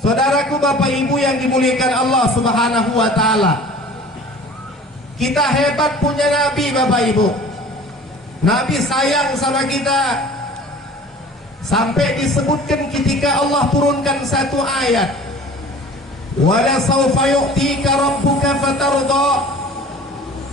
Saudaraku, Bapak Ibu yang dimuliakan Allah Subhanahu wa taala, kita hebat punya Nabi, Bapak Ibu. Nabi sayang sama kita, sampai disebutkan ketika Allah turunkan satu ayat, wala sawfa yu'tika rabbuka fatarda.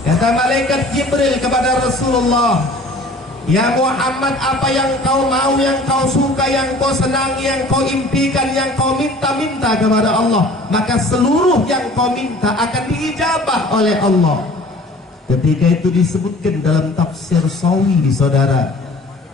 Kata malaikat Jibril kepada Rasulullah, ya Muhammad, apa yang kau mau, yang kau suka, yang kau senangi, yang kau impikan, yang kau minta-minta kepada Allah, maka seluruh yang kau minta akan diijabah oleh Allah. Ketika itu disebutkan dalam tafsir Sawi, saudara,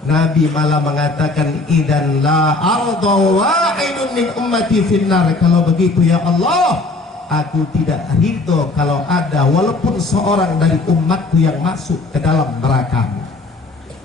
Nabi malah mengatakan, idan la arda wahidun min ummati finnar. Kalau begitu ya Allah, aku tidak ridho kalau ada walaupun seorang dari umatku yang masuk ke dalam neraka.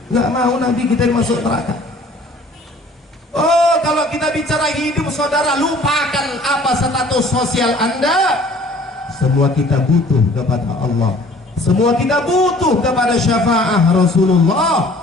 Nggak mau Nabi kita masuk neraka. Oh, kalau kita bicara hidup, saudara, lupakan apa status sosial Anda. Semua kita butuh kepada Allah. Semua kita butuh kepada syafaat Rasulullah.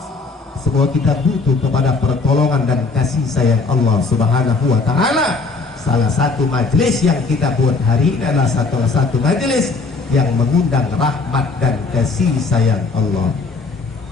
Semua kita butuh kepada pertolongan dan kasih sayang Allah Subhanahu wa taala. Salah satu majelis yang kita buat hari ini adalah salah satu majelis yang mengundang rahmat dan kasih sayang Allah.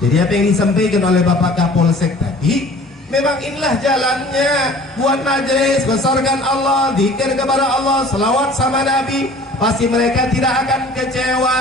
Jadi apa yang disampaikan oleh Bapak Kapolsek tadi, memang inilah jalannya. Buat majelis, besarkan Allah, zikir kepada Allah, selawat sama Nabi, pasti mereka tidak akan kecewa.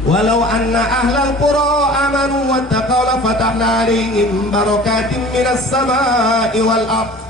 Walau anna ahlal qura amanu wattaqaw la fatahna 'alaihim barakatim minas sama'i wal ardh.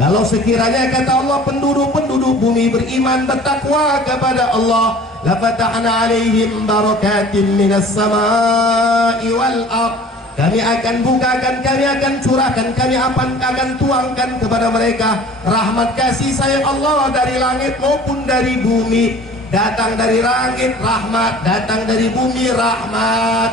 Kalau sekiranya kata Allah penduduk-penduduk bumi beriman bertakwa kepada Allah, la fatahna 'alaihim barakatim minas sama'i wal ardh. Kami akan bukakan, kami akan curahkan, kami akan tuangkan kepada mereka rahmat kasih sayang Allah dari langit maupun dari bumi. Datang dari langit rahmat, datang dari bumi rahmat.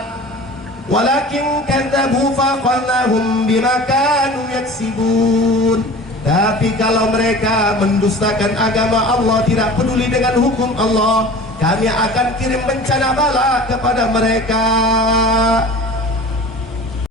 Walakin kadzabu faqalnahum bima kanu yaksibun. Tapi kalau mereka mendustakan agama Allah, tidak peduli dengan hukum Allah, kami akan kirim bencana bala kepada mereka.